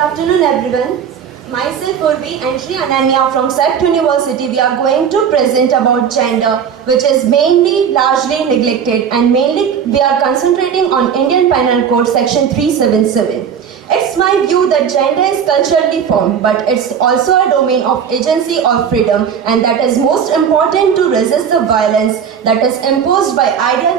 afternoon, everyone. Myself Urvi and Shri Ananya from SEPT University. We are going to present about gender, which is mainly largely neglected, and mainly we are concentrating on Indian Penal Code Section 377. It's my view that gender is culturally formed, but it's also a domain of agency or freedom, and that is most important to resist the violence that is imposed by ideal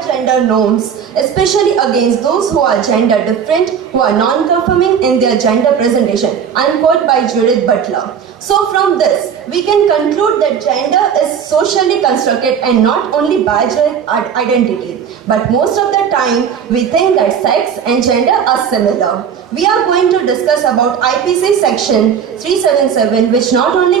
gender norms, especially against those who are gender different, who are non-conforming in their gender presentation, unquote by Judith Butler. So from this, we can conclude that gender is socially constructed and not only biological identity, but most of the time we think that sex and gender are similar. We are going to discuss about IPC section 377, which not only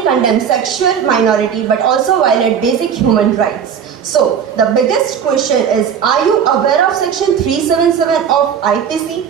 condemns sexual minority but also violate basic human rights. So, the biggest question is, are you aware of section 377 of IPC?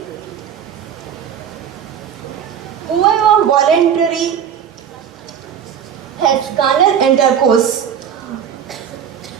Whoever voluntarily has carnal intercourse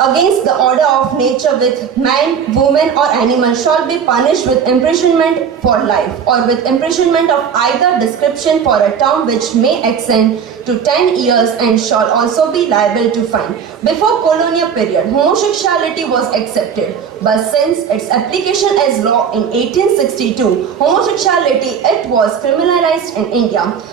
against the order of nature with man, woman or animal shall be punished with imprisonment for life or with imprisonment of either description for a term which may extend to 10 years and shall also be liable to fine. Before colonial period, homosexuality was accepted, but since its application as law in 1862, homosexuality it was criminalized in India.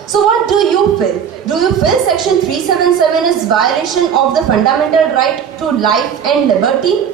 So what do you feel? Do you feel section 377 is violation of the fundamental right to life and liberty?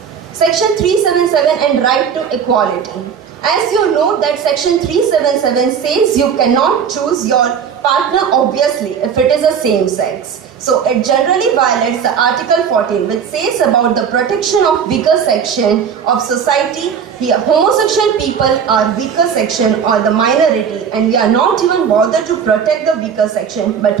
Section 377 and right to equality. As you know that section 377 says you cannot choose your partner obviously if it is the same sex. So it generally violates the Article 14 which says about the protection of weaker section of society. Here homosexual people are weaker section or the minority, and we are not even bothered to protect the weaker section but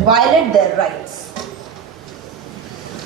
violate their rights.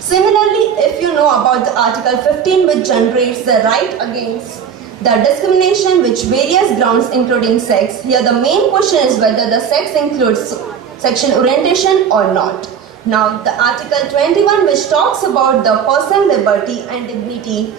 Similarly, if you know about the Article 15 which generates the right against the discrimination which various grounds including sex, here the main question is whether the sex includes sexual orientation or not. Now the Article 21 which talks about the personal liberty and dignity,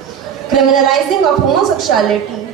criminalizing of homosexuality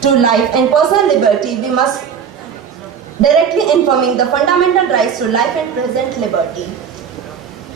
to life and personal liberty, we must directly informing the fundamental rights to life and present liberty.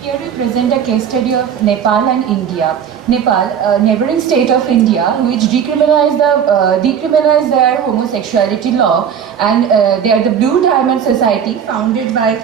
Here we present a case study of Nepal and India. Nepal, a neighboring state of India, which decriminalized their homosexuality law, and they are the Blue Diamond Society, founded by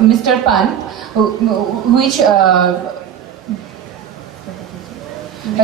Mr. Pant, which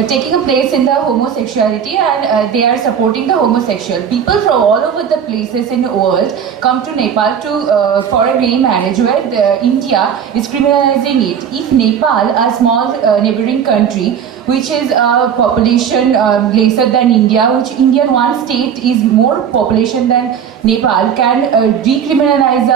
taking a place in the homosexuality, and they are supporting the homosexual. People from all over the places in the world come to Nepal to for a gay marriage, where India is criminalizing it. If Nepal, a small neighboring country, which is a population lesser than India, which Indian one state is more population than Nepal, can decriminalize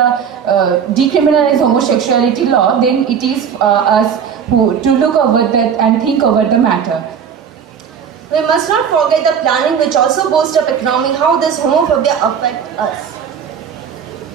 homosexuality law, then it is us to look over that and think over the matter. We must not forget the planning which also boosts up economy, how this homophobia affects us.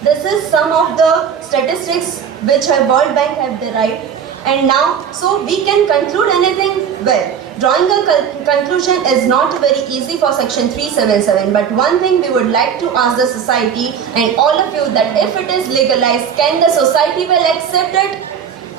This is some of the statistics which World Bank have derived, and now so we can conclude anything well. Drawing a conclusion is not very easy for section 377, but one thing we would like to ask the society and all of you, that if it is legalized, can the society will accept it?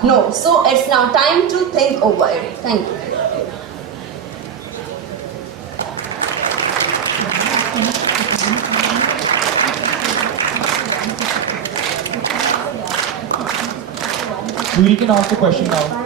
No. So it's now time to think over it. Thank you. We can ask the question now.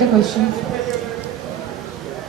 the question.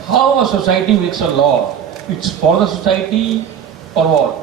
How a society makes a law? It's for the society or what?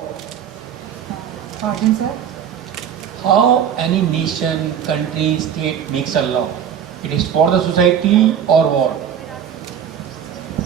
Pardon, sir? How any nation, country, state makes a law? It is for the society or what?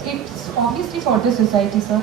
It's obviously for the society, sir.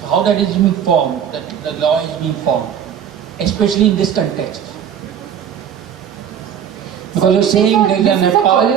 So how that is being formed, that the law is being formed, especially in this context? Because you're saying there is a Nepal,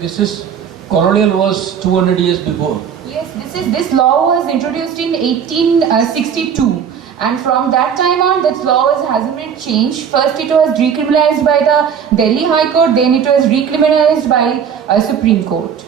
this colonial was 200 years before. Yes, this law was introduced in 1862, and from that time on, this law hasn't been changed. First, it was decriminalized by the Delhi High Court, then it was recriminalized by Supreme Court.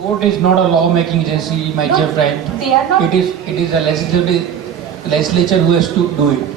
Court is not a lawmaking agency, my dear friend. They are not. It is a legislature who has to do it.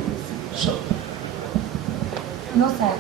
So. No, sir.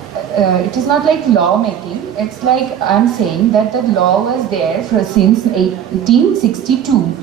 It is not like law making. It's like I'm saying that the law was there since 1862.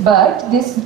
But this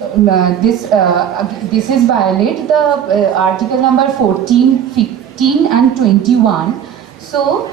is violate the article number 14, 15 and 21. So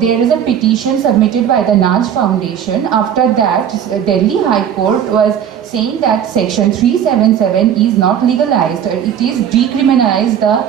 there is a petition submitted by the Naj Foundation. After that, Delhi High Court was saying that section 377 is not legalized. It is decriminalized the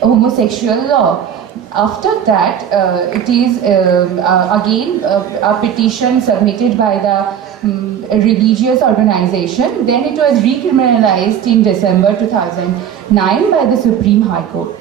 homosexual law. After that, it is again a petition submitted by the religious organization. Then it was recriminalized in December 2009 by the Supreme High Court.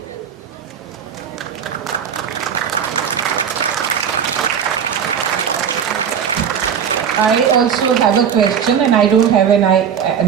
I also have a question, and I don't have an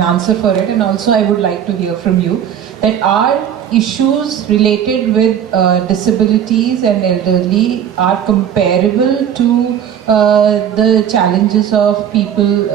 answer for it, and also I would like to hear from you that are issues related with disabilities and elderly are comparable to the challenges of people,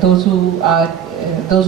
those who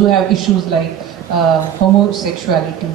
have issues like homosexuality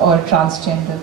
or transgender.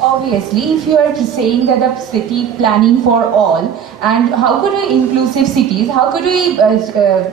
Obviously, if you are saying that the city planning for all, and how could we inclusive cities, how could we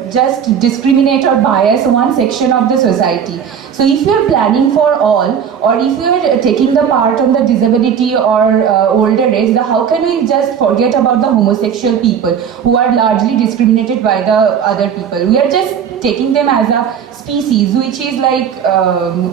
just discriminate or bias one section of the society? So if you are planning for all, or if you are taking the part on the disability or older age, how can we just forget about the homosexual people who are largely discriminated by the other people? We are just taking them as a species, which is like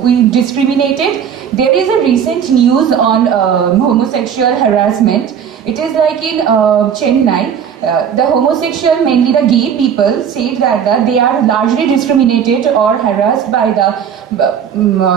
we discriminated. There is a recent news on homosexual harassment. It is like in Chennai, the homosexual, mainly the gay people, said that they are largely discriminated or harassed by the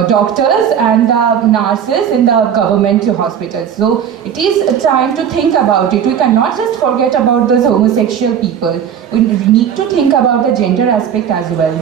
doctors and the nurses in the government hospitals. So it is time to think about it. We cannot just forget about those homosexual people. We need to think about the gender aspect as well.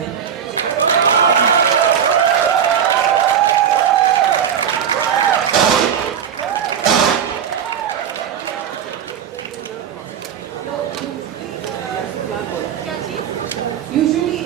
Usually,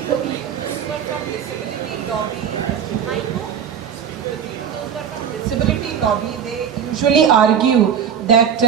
disability lobby, they usually argue that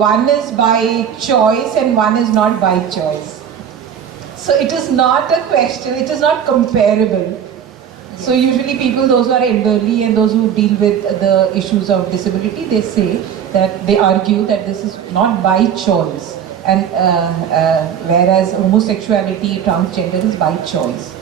one is by choice and one is not by choice. So it is not a question, it is not comparable. So usually people, those who are elderly and those who deal with the issues of disability, they say that they argue that this is not by choice, and whereas homosexuality, transgender is by choice.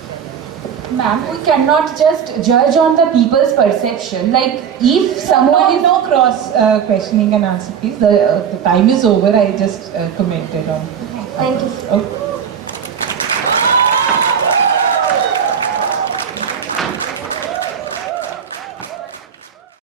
Ma'am, we cannot just judge on the people's perception. Like, if someone is... No cross questioning and answer, please. The time is over. I just commented on. Thank you. Okay.